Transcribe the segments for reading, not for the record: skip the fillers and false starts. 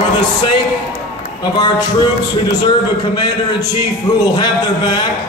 For the sake of our troops who deserve a commander-in-chief who will have their back,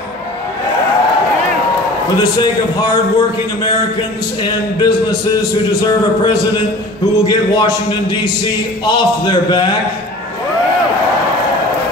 for the sake of hard-working Americans and businesses who deserve a president who will get Washington, D.C. off their back,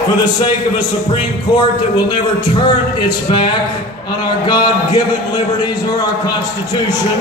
for the sake of a Supreme Court that will never turn its back on our God-given liberties or our Constitution,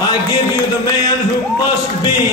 I give you the man who must be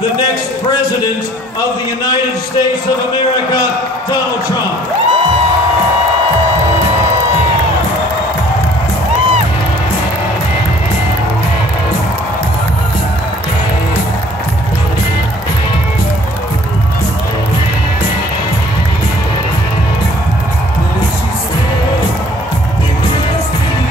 the next president of the United States of America, Donald Trump.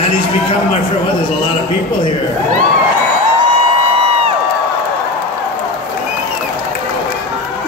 And he's become my friend. Well, there's a lot of people here.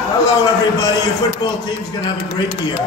Hello, everybody. Your football team's going to have a great year.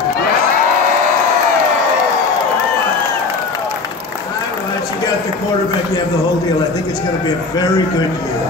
Watch. You got the quarterback, you have the whole deal. I think it's going to be a very good year.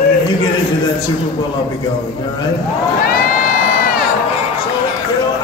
And if you get into that Super Bowl, I'll be going, all right?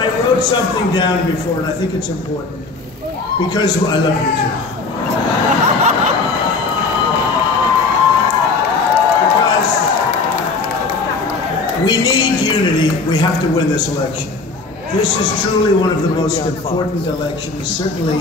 I wrote something down before, and I think it's important, because I love you too. Because we need unity. We have to win this election. This is truly one of the most important elections, certainly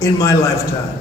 in my lifetime,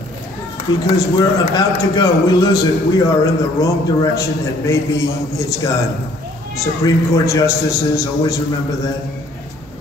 because we're about to go. We lose it, we are in the wrong direction, and maybe it's gone. Supreme Court justices, always remember that.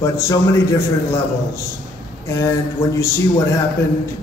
But so many different levels. And when you see what happened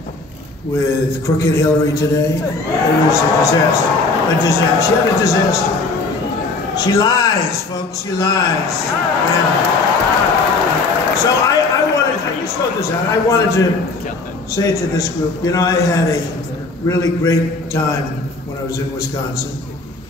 with crooked Hillary today, it was a disaster. A disaster. She had a disaster. She lies, folks, she lies. And so I wanted, you slow this out, I wanted to say to this group, you know, I had a really great time when I was in Wisconsin.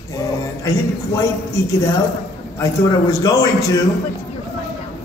And I didn't quite eke it out. I thought I was going to.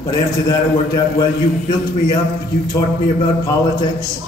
But after that, it worked out well. You built me up. You taught me about politics.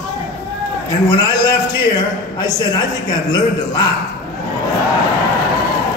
And when I left here, I said, I think I've learned a lot.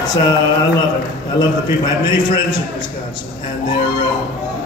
So I love it. I love the people. I have many friends in Wisconsin, and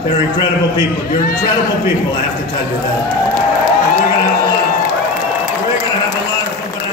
they're incredible people. You're incredible people, I have to tell you that. And we're going to have a lot of fun. But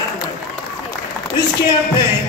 anyway, this campaign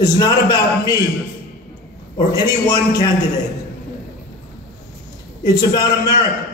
is not about me or any one candidate. It's about America.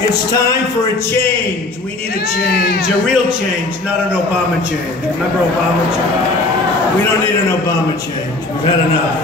It's time for a change. We need a change, a real change, not an Obama change. Remember Obama change? We don't need an Obama change. We've had enough.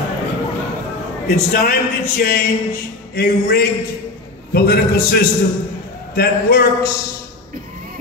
It's time to change a rigged political system that works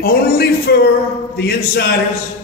only for the insiders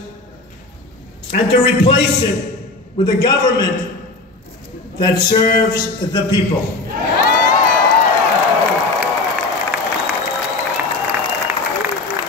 and to replace it with a government that serves the people.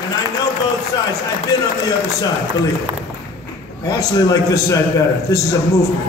And I know both sides. I've been on the other side, believe me. I actually like this side better. This is a movement.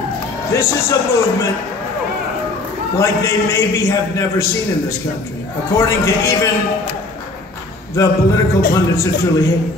This is a movement like they maybe have never seen in this country, according to even the political pundits that truly hate me.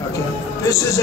Okay? This is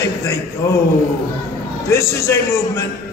a movement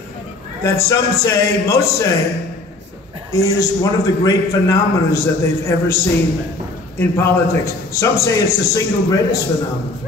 that some say, most say, is one of the great phenomena that they've ever seen in politics. Some say it's the single greatest phenomenon.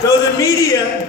Though the media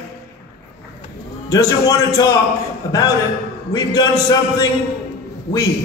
doesn't want to talk about it, we've done something,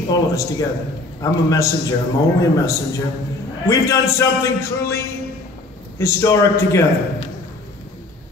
all of us together. I'm a messenger, I'm only a messenger. We've done something truly historic together.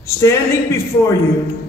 Standing before you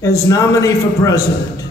as nominee for president,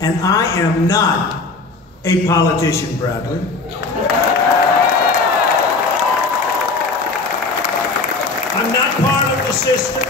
and I am not a politician, Bradley. I'm not part of the system.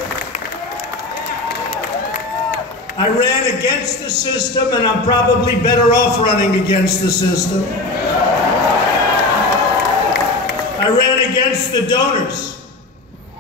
I ran against the system, and I'm probably better off running against the system. I ran against the donors.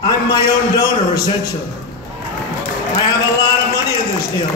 I'm my own donor, essentially. I have a lot of money in this deal.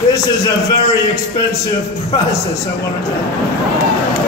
This is a very expensive process, I want to tell you.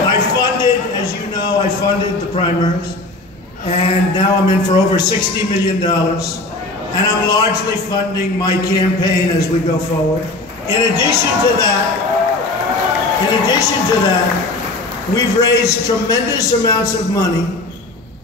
I funded, as you know, I funded the primaries, and now I'm in for over $60 million, and I'm largely funding my campaign as we go forward. In addition to that, we've raised tremendous amounts of money,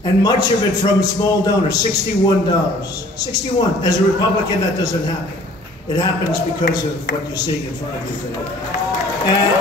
and much of it from small donors, $61. 61. As a Republican, that doesn't happen. It happens because of what you're seeing in front of you today. And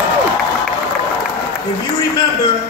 if you remember,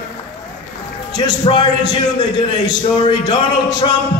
just prior to June, they did a story. Donald Trump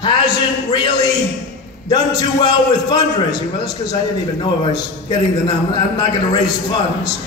hasn't really done too well with fundraising. Well, that's because I didn't even know if I was getting the nominee. I'm not going to raise funds.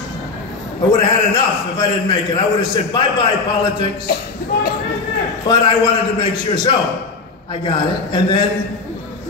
I would have had enough if I didn't make it. I would have said, bye-bye politics. But I wanted to make sure. So I got it. And then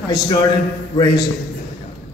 I started raising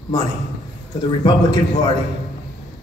money for the Republican Party.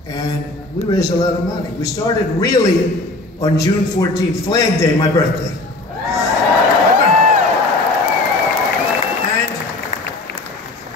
And we raised a lot of money. We started really on June 14th, Flag Day, my birthday. And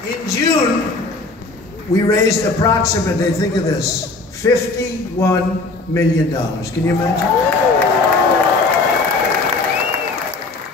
in June, we raised approximately, think of this, $51 million. Can you imagine?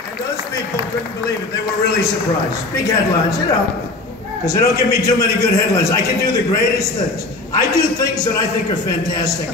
And those people couldn't believe it. They were really surprised. Big headlines, you know, because they don't give me too many good headlines. I can do the greatest things. I do things that I think are fantastic.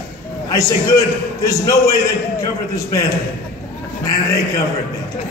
I say, good, there's no way they can cover this badly. And they cover it badly.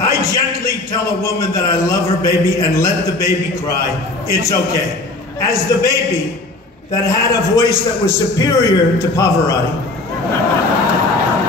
I gently tell a woman that I love her baby and let the baby cry. It's okay. As the baby that had a voice that was superior to Pavarotti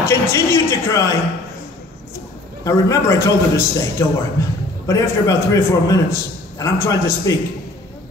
continued to cry. Now remember, I told her to stay, don't worry about it. But after about 3 or 4 minutes, and I'm trying to speak,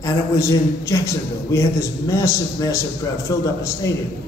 and it was in Jacksonville. We had this massive, massive crowd, filled up a stadium,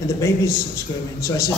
and the baby's screaming. So I said,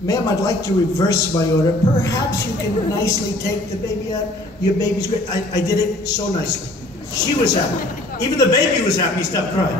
ma'am, I'd like to reverse my order. Perhaps you can nicely take the baby out. Your baby's great. I did it so nicely. She was happy. Even the baby was happy, he stopped crying.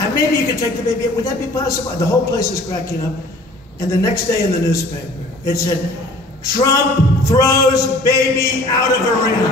And maybe you could take the baby out. Would that be possible? The whole place is cracking up. And the next day in the newspaper, it said, Trump throws baby out of arena.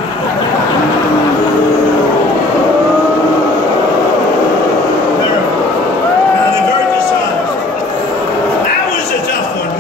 Now they're very dishonest. That was a tough one.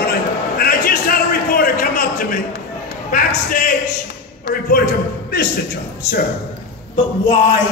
And I just had a reporter come up to me, backstage. A reporter come, Mr. Trump, sir, but why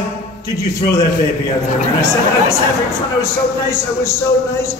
did you throw that baby out there? And I said, I was having fun. I was so nice. I was so nice.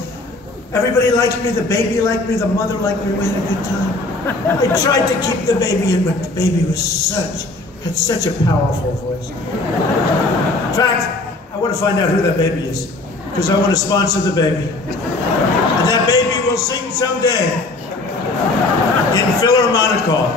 Everybody liked me. The baby liked me. The mother liked me. We had a good time. I tried to keep the baby in, but the baby had such a powerful voice. In fact, I want to find out who that baby is, because I want to sponsor the baby. And that baby will sing someday in Philharmonic Hall,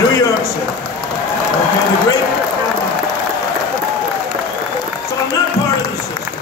New York City. Okay, the great performer. So I'm not part of the system.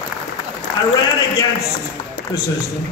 I ran against the system.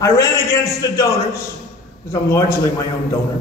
I ran against the donors, because I'm largely my own donor.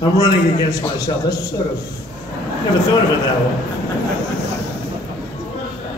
I'm running against myself. That's sort of, never thought of it that way.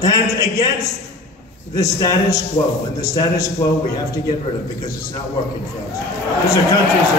And against the status quo. And the status quo we have to get rid of because it's not working for us. Because the country's in.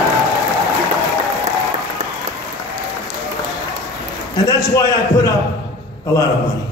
And that's why I put up a lot of money.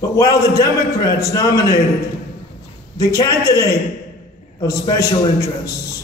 But while the Democrats nominated the candidate of special interests,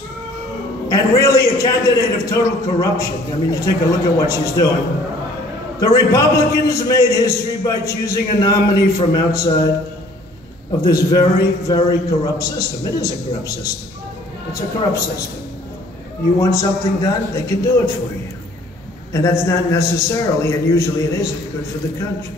and really a candidate of total corruption. I mean, you take a look at what she's doing. The Republicans made history by choosing a nominee from outside of this very, very corrupt system. It is a corrupt system. It's a corrupt system. You want something done, they can do it for you. And that's not necessarily, and usually it isn't, good for the country.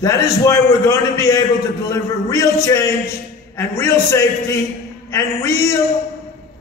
That is why we're going to be able to deliver real change and real safety and real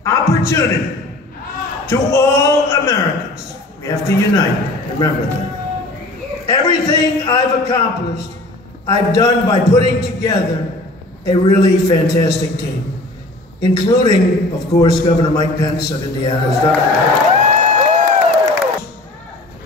opportunity to all Americans. We have to unite, remember that. Everything I've accomplished, I've done by putting together a really fantastic team, including, of course, Governor Mike Pence of Indiana has done it.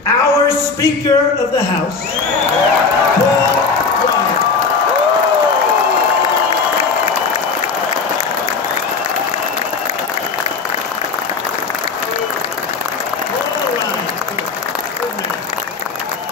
Our Speaker of the House, Paul Ryan. Paul Ryan, good man.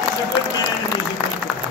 He's a good man and he's a good guy.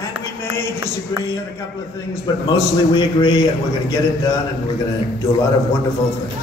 And we may disagree on a couple of things, but mostly we agree, and we're going to get it done, and we're going to do a lot of wonderful things.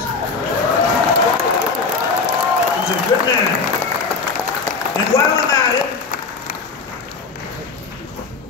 He's a good man. And while I'm at it,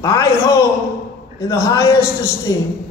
I hold in the highest esteem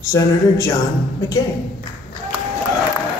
Senator John McCain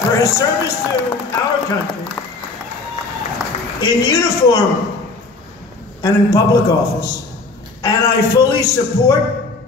for his service to our country in uniform and in public office, and I fully support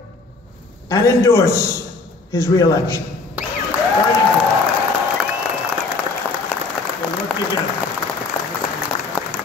and endorse his re-election.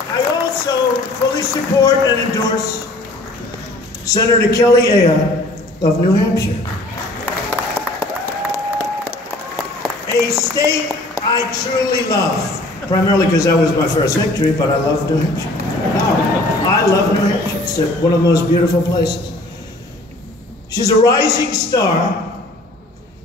I also fully support and endorse Senator Kelly Ayotte of New Hampshire, a state I truly love, primarily because that was my first victory, but I love New Hampshire. I love New Hampshire. It's one of the most beautiful places. She's a rising star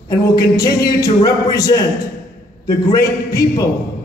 and will continue to represent the great people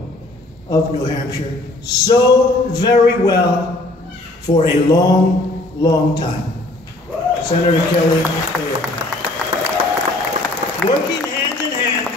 of New Hampshire so very well for a long, long time. Senator Kelly Ayotte. Working hand in hand,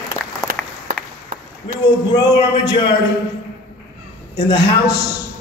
we will grow our majority in the House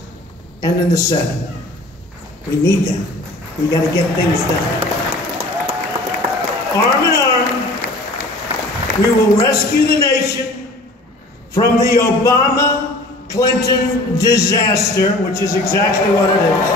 and in the Senate. We need them. We got to get things done. Arm in arm, we will rescue the nation from the Obama-Clinton disaster, which is exactly what it is,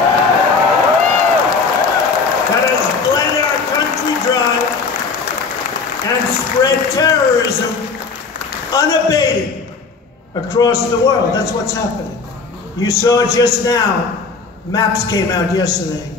that has bled our country dry and spread terrorism unabated across the world. That's what's happening. You saw just now, maps came out yesterday.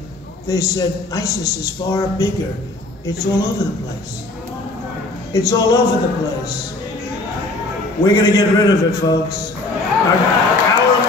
They said ISIS is far bigger. It's all over the place. It's all over the place. We're going to get rid of it, folks. Our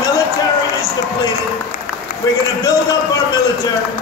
military is depleted. We're going to build up our military.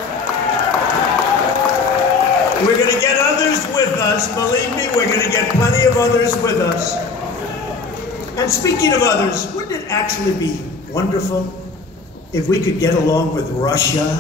We're going to get others with us. Believe me, we're going to get plenty of others with us. And speaking of others, wouldn't it actually be wonderful if we could get along with Russia?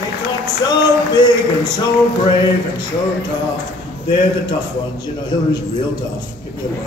They talk so big and so brave and so tough. They're the tough ones. You know, Hillary's real tough. Give me a break.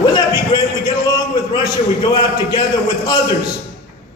Wouldn't that be great if we get along with Russia, we go out together with others,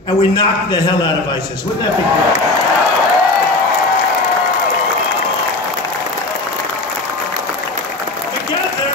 and we knock the hell out of ISIS? Wouldn't that be great? Together,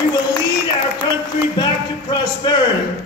we will lead our country back to prosperity,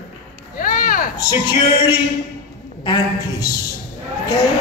security, and peace. Okay?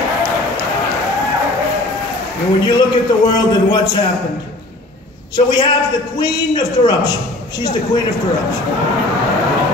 And when you look at the world and what's happened, so we have the queen of corruption. She's the queen of corruption.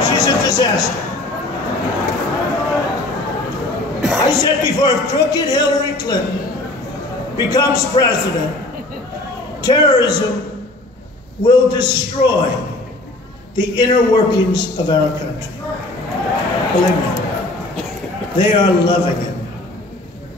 She's a disaster. I said before, if crooked Hillary Clinton becomes president, terrorism will destroy the inner workings of our country. Believe me, they are loving it.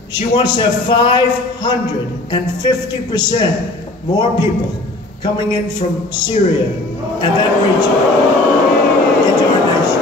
She wants to have 550% more people coming in from Syria and that region into our nation.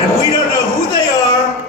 And we don't know who they are.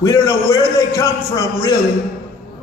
We don't know where they come from, really.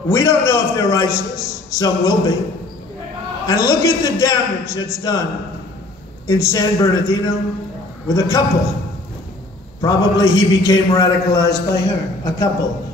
We don't know if they're ISIS. Some will be. And look at the damage that's done in San Bernardino with a couple. Probably he became radicalized by her, a couple.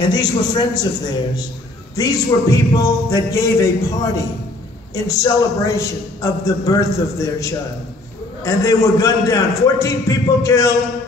And these were friends of theirs. These were people that gave a party in celebration of the birth of their child. And they were gunned down. 14 people killed,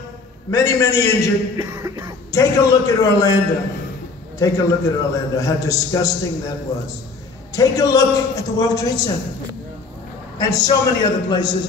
many, many injured. Take a look at Orlando. Take a look at Orlando, how disgusting that was. Take a look at the World Trade Center and so many other places.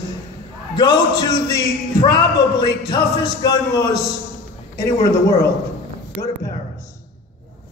Go to the probably toughest gun laws anywhere in the world. Go to Paris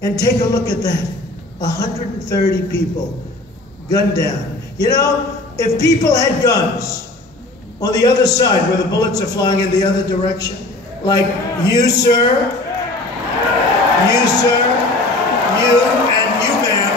and take a look at that. 130 people gunned down. You know, if people had guns on the other side where the bullets are flying in the other direction, like you, sir, you, sir, you, and you, ma'am.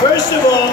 First of all,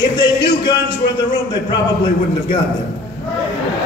if they knew guns were in the room, they probably wouldn't have gone there.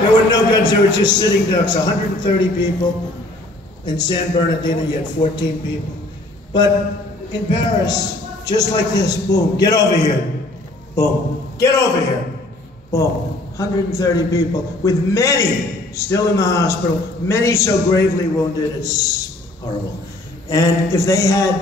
There were no guns, they were just sitting ducks, 130 people. In San Bernardino, you had 14 people. But in Paris, just like this, boom, get over here, boom, get over here, boom. 130 people, with many still in the hospital, many so gravely wounded, it's horrible. And if they had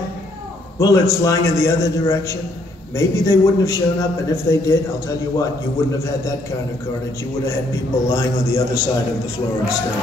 bullets flying in the other direction, maybe they wouldn't have shown up, and if they did, I'll tell you what, you wouldn't have had that kind of carnage. You would have had people lying on the other side of the floor instead.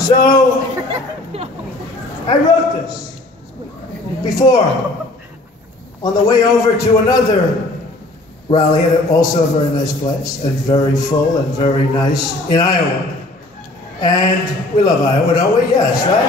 So, I wrote this before, on the way over to another rally at also a very nice place, and very full and very nice, in Iowa. And we love Iowa, don't we? Yes, right?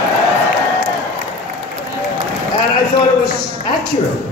And I thought it was accurate.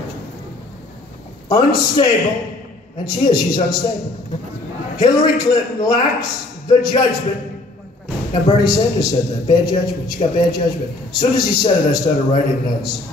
Unstable, and she is, she's unstable. Hillary Clinton lacks the judgment. Now, Bernie Sanders said that, bad judgment. She got bad judgment. As soon as he said it, I started writing notes.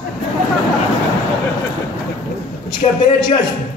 But she got bad judgment.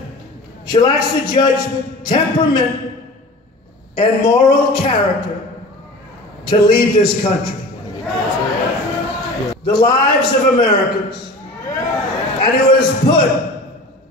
She lacks the judgment, temperament, and moral character to lead this country. The lives of Americans, and it has put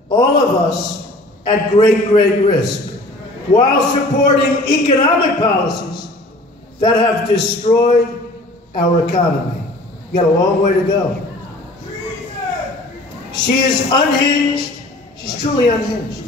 all of us at great, great risk, while supporting economic policies that have destroyed our economy. We got a long way to go. She is unhinged. She's truly unhinged.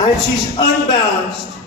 And she's unbalanced,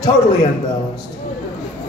totally unbalanced.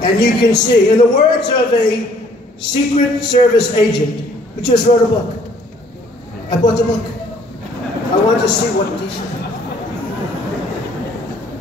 And you can see, in the words of a Secret Service agent who just wrote a book. I bought the book. I wanted to see what he said.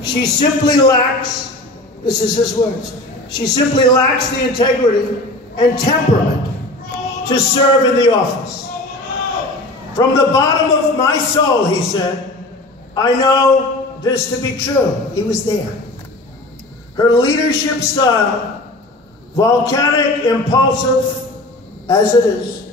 She simply lacks, this is his words, she simply lacks the integrity and temperament to serve in the office. From the bottom of my soul, he said, I know this to be true. He was there. Her leadership style, volcanic, impulsive as it is,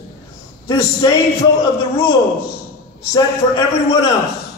disdainful of the rules set for everyone else,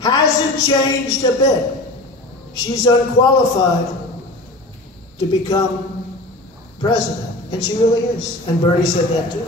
hasn't changed a bit. She's unqualified to become president, and she really is. And Bernie said that too.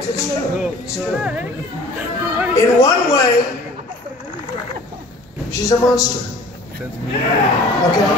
It's true. In one way, she's a monster. Okay?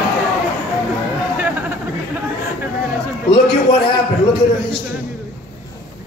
Look at what happened. Look at her history.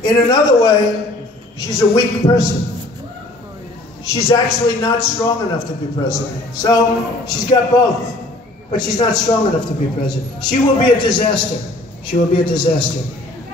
In another way, she's a weak person. She's actually not strong enough to be president. So, she's got both. But she's not strong enough to be president. She will be a disaster. She will be a disaster.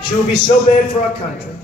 She will be so bad for our country.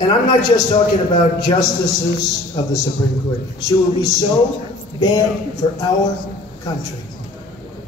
And I'm not just talking about justices of the Supreme Court. She will be so bad for our country.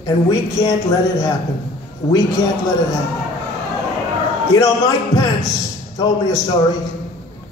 And we can't let it happen. We can't let it happen. You know, Mike Pence told me a story,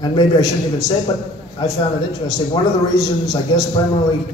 and maybe I shouldn't even say it, but I found it interesting. One of the reasons, I guess primarily,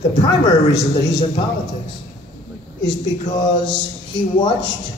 the primary reason that he's in politics is because he watched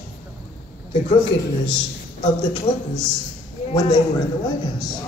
the crookedness of the Clintons when they were in the White House.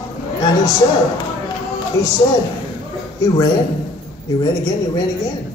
And he ran again.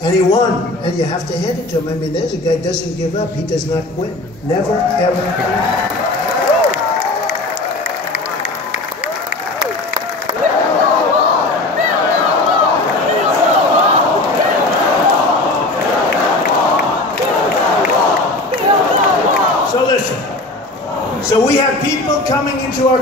And he won. And you have to hand it to him. I mean, there's a guy who doesn't give up. He does not quit. Never, ever quit.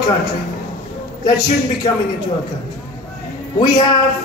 country that shouldn't be coming into our country. We have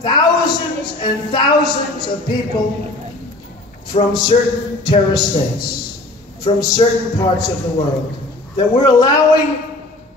thousands and thousands of people from certain terrorist states, from certain parts of the world, that we're allowing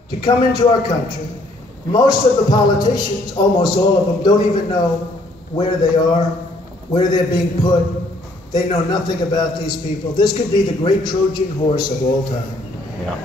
to come into our country. Most of the politicians, almost all of them, don't even know where they are, where they're being put. They know nothing about these people. This could be the great Trojan horse of all time. Yeah.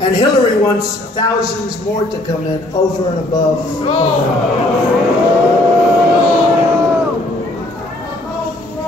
And Hillary wants thousands more to come in over and above Obama.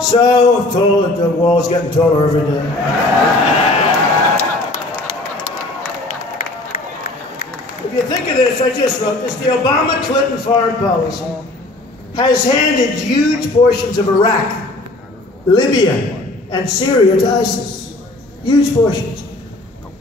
So, the wall's getting taller every day. If you think of this, I just wrote this, the Obama-Clinton foreign policy has handed huge portions of Iraq, Libya, and Syria to ISIS. Huge portions.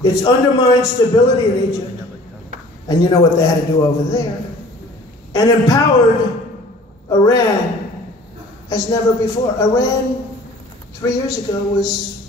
It's undermined stability in Egypt, and you know what they had to do over there, and empowered Iran as never before. Iran 3 years ago was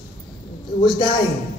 dying.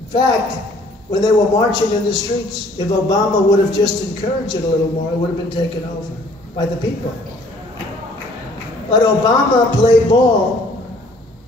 In fact, when they were marching in the streets, if Obama would have just encouraged it a little more, it would have been taken over by the people. But Obama played ball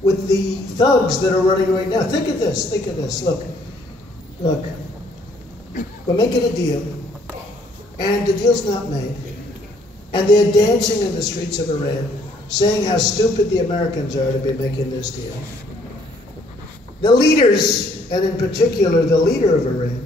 with the thugs that are running right now. Think of this, think of this. Look, we're making a deal, and the deal's not made. And they're dancing in the streets of Iran, saying how stupid the Americans are to be making this deal. The leaders, and in particular the leader of Iran,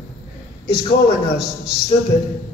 is calling us stupid,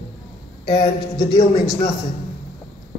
and the deal means nothing.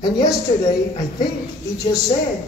And yesterday, I think he just said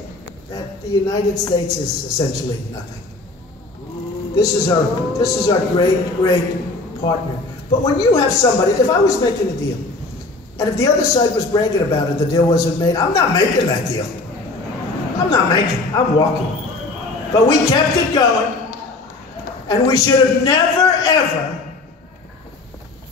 that the United States is essentially nothing. This is our great, great partner. But when you have somebody, if I was making a deal, and if the other side was bragging about it, the deal wasn't made, I'm not making that deal. I'm walking. But we kept it going, and we should have never, ever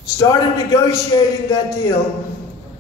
started negotiating that deal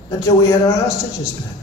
until we had our hostages back.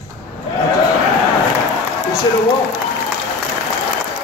We should have walked.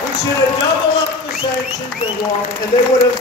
We should have doubled up the sanctions and walked, and they would have,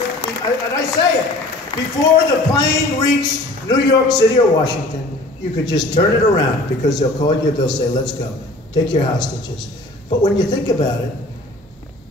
and I say it, before the plane reached New York City or Washington, you could just turn it around, because they'll call you, they'll say, let's go, take your hostages. But when you think about it,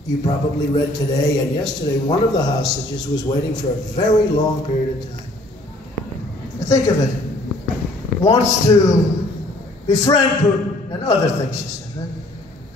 you probably read today and yesterday, one of the hostages was waiting for a very long period of time. Think of it. Wants to befriend Putin and other things, she said, right?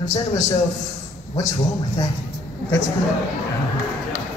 I'm saying to myself, what's wrong with that? That's good.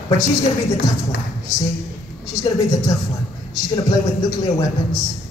But she's going to be the tough one, you see? She's going to be the tough one. She's going to play with nuclear weapons.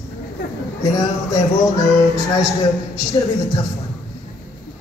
You know, they have all nukes, nice nukes. She's going to be the tough one.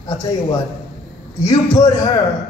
I'll tell you what, you put her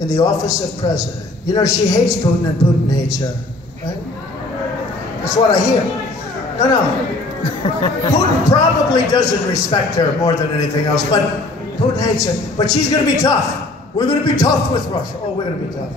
in the office of president. You know, she hates Putin and Putin hates her, right? That's what I hear. No. Putin probably doesn't respect her more than anything else, but Putin hates her. But she's going to be tough. We're going to be tough with Russia. Oh, we're going to be tough.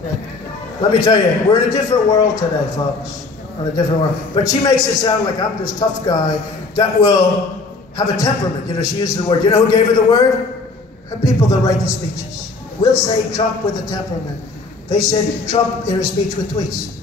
Let me tell you, we're in a different world today, folks. On a different world. But she makes it sound like I'm this tough guy that will have a temperament. You know, she used the word. You know who gave her the word? Her people that write the speeches. We'll say Trump with a temperament. They said Trump in her speech with tweets.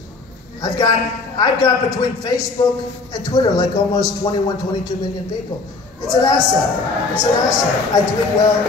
I've got between Facebook and Twitter like almost 21, 22 million people. It's an asset. It's an asset. I tweet well.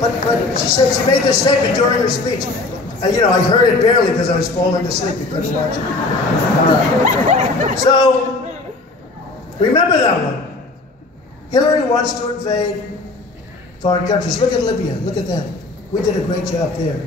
But she said she made this statement during her speech. You know, I heard it barely because I was falling asleep. You couldn't watch it. So, remember that one. Hillary wants to invade foreign countries. Look at Libya. Look at that. We did a great job there.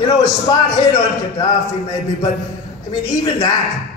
You know, a spot hit on Gaddafi maybe, but I mean, even that.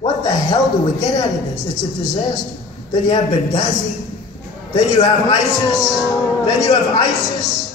What the hell do we get out of this? It's a disaster. Then you have Benghazi. Then you have ISIS. Then you have ISIS.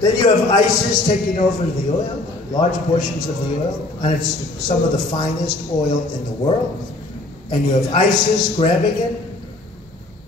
Then you have ISIS taking over the oil, large portions of the oil, and it's some of the finest oil in the world. And you have ISIS grabbing it.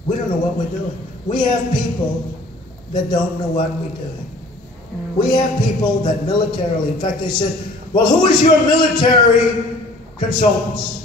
We don't know what we're doing. We have people that don't know what we're doing. We have people that militarily, in fact, they said, well, who is your military consultants?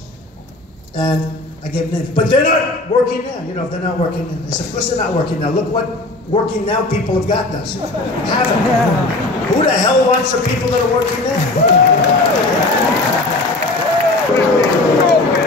And I gave names, but they're not working now. You know, if they're not working now. I said, of course they're not working now. Look what working now people have gotten us. Haven't. Who the hell wants the people that are working now?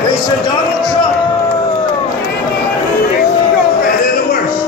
They said Donald Trump. Yeah, they're the worst.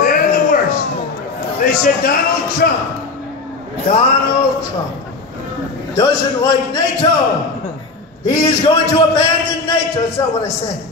They're the worst. They said Donald Trump. Donald Trump doesn't like NATO. He is going to abandon NATO. That's not what I said.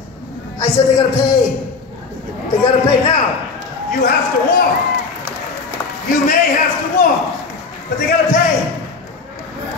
I said they got to pay. They got to pay. Now, you have to walk. You may have to walk, but they got to pay.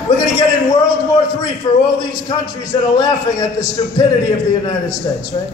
We're going to get in World War III for all these countries that are laughing at the stupidity of the United States, right?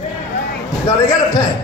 No, they got to pay.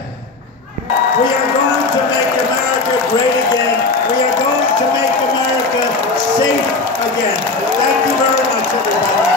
We are going to make America great again. We are going to make America safe again. Thank you very much, everybody.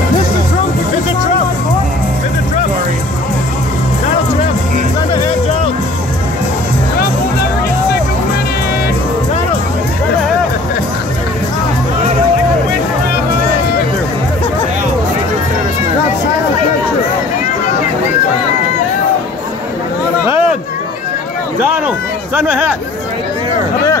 Donald, sign my hat. Right there. Up here.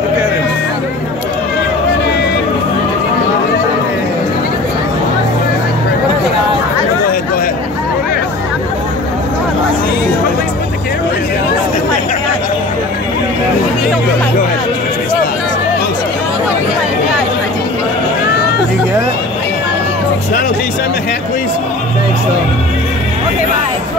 Look at him. Go ahead.